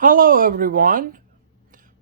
Hello, everyone.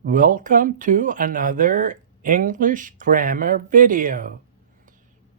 Welcome to another English grammar video.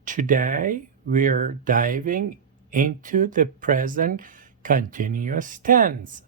Today, we're diving into the present continuous tense.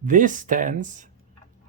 This tense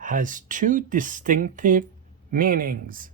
has two distinctive meanings.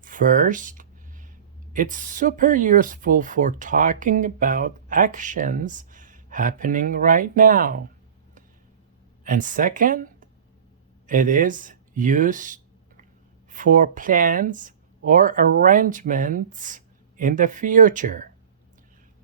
First, it's super useful for talking about actions happening right now. And second, it is used for plans or arrangements in the future.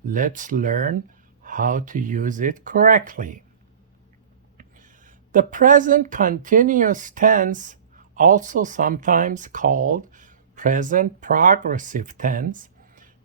Let's learn how to use it correctly. The present continuous tense, also sometimes called present progressive tense,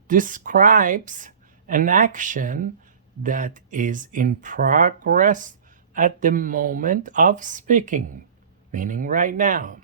describes an action that is in progress at the moment of speaking, meaning right now,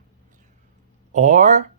or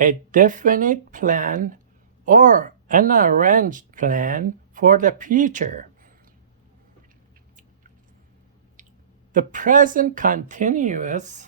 a definite plan or an arranged plan for the future. The present continuous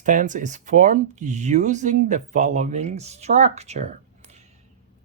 tense is formed using the following structure: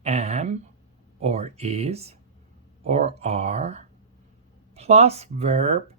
am or is or are plus verb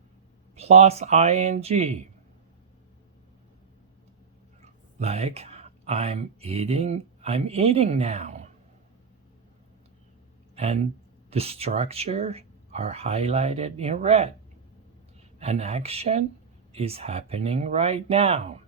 plus ing. Like I'm eating now. And the structure are highlighted in red. An action is happening right now.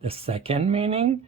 The second meaning,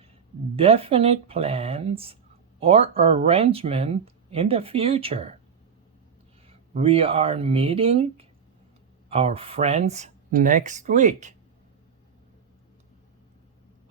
definite plans or arrangement in the future. We are meeting our friends next week.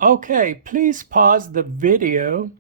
Okay, please pause the video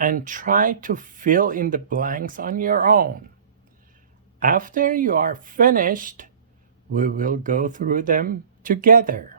and try to fill in the blanks on your own. After you are finished, we will go through them together.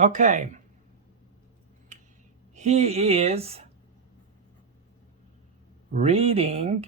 Okay. He is reading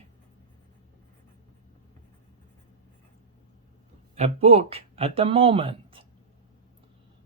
a book at the moment.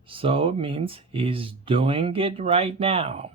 So it means he's doing it right now.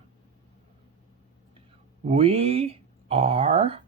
We are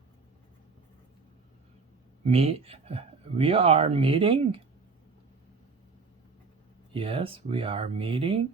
meeting. Yes, we are meeting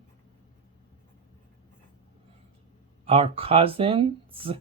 our cousins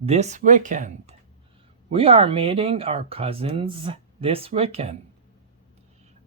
this weekend. We are meeting our cousins this weekend.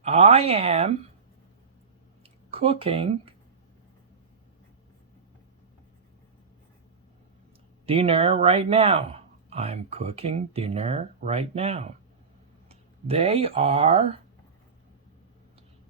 I am cooking dinner right now. I'm cooking dinner right now. They are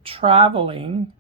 traveling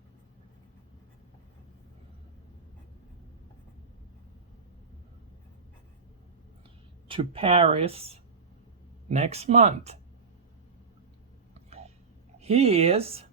to Paris next month. He is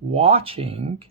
watching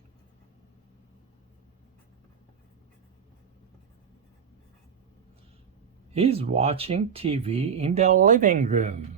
TV in the living room.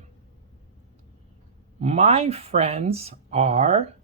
My friends are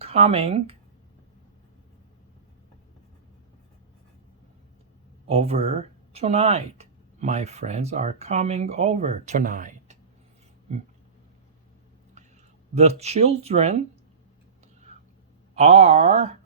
coming over tonight. My friends are coming over tonight. The children are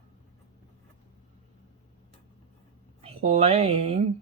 playing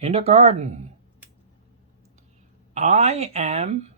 in the garden. I am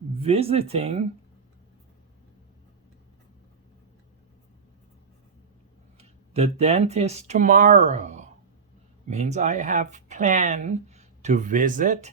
visiting the dentist tomorrow. Means I have planned to visit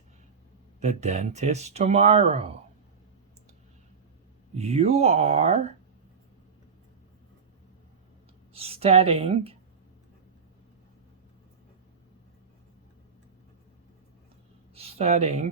the dentist tomorrow. You are studying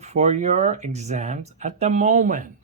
for your exams at the moment.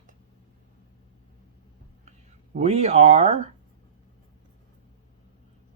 We are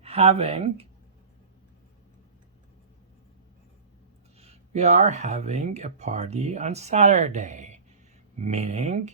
having a party on Saturday, meaning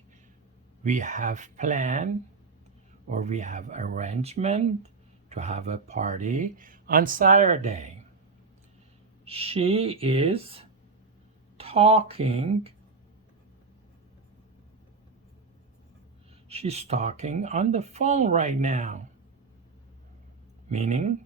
we have planned or we have arrangement to have a party on Saturday. She is talking. She's talking on the phone right now, meaning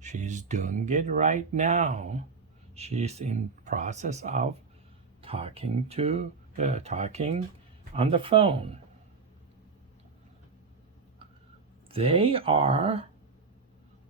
she's doing it right now. She's in process of talking on the phone. They are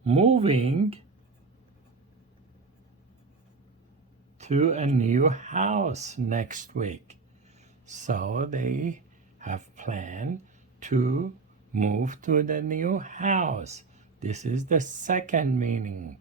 moving to a new house next week. So they have planned to move to the new house. This is the second meaning.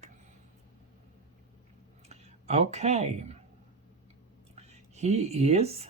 Okay. He is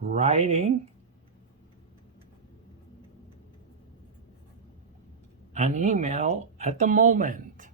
writing an email at the moment.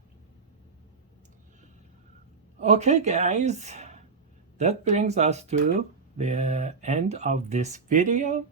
Okay, guys, that brings us to the end of this video.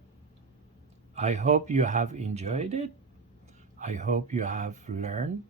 I hope you have enjoyed it. I hope you have learned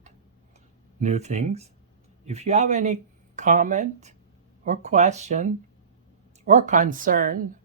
new things. If you have any comment or question or concern,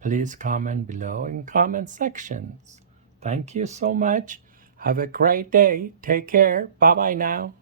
please comment below in comment sections. Thank you so much. Have a great day. Take care. Bye-bye now.